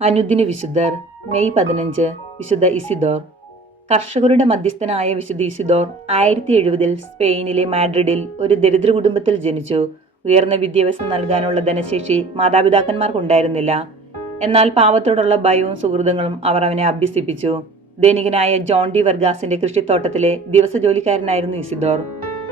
അനുദിന വിശുദ്ധർ. മെയ് 15 വിശുദ്ധ ഇസിദോർ. കർഷകരുടെ മധ്യസ്ഥനായ വിശുദ്ധ ഇസിദോർ 1070 സ്പെയിനിലെ മാഡ്രിഡിൽ ഒരു ദരിദ്ര കുടുംബത്തിൽ ജനിച്ചു. ഉയർന്ന വിദ്യാഭ്യാസം നൽകാനുള്ള ധനശേഷി മാതാപിതാക്കന്മാർക്കുണ്ടായിരുന്നില്ല. എന്നാൽ പാവത്തോടുള്ള ഭയവും സുഹൃതങ്ങളും അവർ അവനെ അഭ്യസിപ്പിച്ചു. ധനികനായ ജോൺ ഡി വർഗാസിന്റെ കൃഷിത്തോട്ടത്തിലെ ദിവസജോലിക്കാരനായിരുന്നു ഇസിദോർ.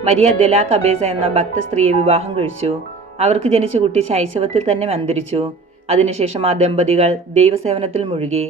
മരിയ ദെലാ കബേസ എന്ന ഭക്ത സ്ത്രീയെ വിവാഹം കഴിച്ചു. അവർക്ക് ജനിച്ച കുട്ടി ശൈശവത്തിൽ തന്നെ അന്തരിച്ചു. അതിനുശേഷം ആ ദമ്പതികൾ ദൈവസേവനത്തിൽ മുഴുകി.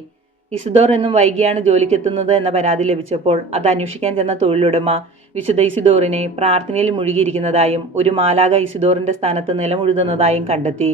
ഇസിദോർ എന്നും വൈകിയാണ് ജോലിക്കെത്തുന്നത് എന്ന പരാതി ലഭിച്ചപ്പോൾ അത് അന്വേഷിക്കാൻ ചെന്ന തൊഴിലുടമ വിശുദ്ധ ഇസിദോറിനെ പ്രാർത്ഥനയിൽ മുഴുകിയിരിക്കുന്നതായും ഒരു മാലാഖ ഇസിദോറിന്റെ സ്ഥാനത്ത് നിലമുഴുതുന്നതായും കണ്ടെത്തി.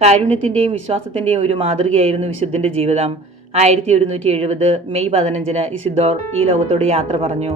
കാരുണ്യത്തിന്റെയും വിശ്വാസത്തിന്റെയും ഒരു മാതൃകയായിരുന്നു വിശുദ്ധന്റെ ജീവിതം. 1170 മെയ് 15 ഇസിദോർ ഈ ലോകത്തോട് യാത്ര പറഞ്ഞു.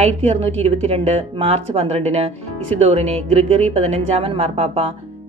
1622 മാർച്ച് 12 ഇസിദോറിനെ ഗ്രിഗറി 15 മാർപ്പാപ്പ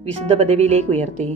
വിശുദ്ധ പദവിയിലേക്ക് ഉയർത്തി.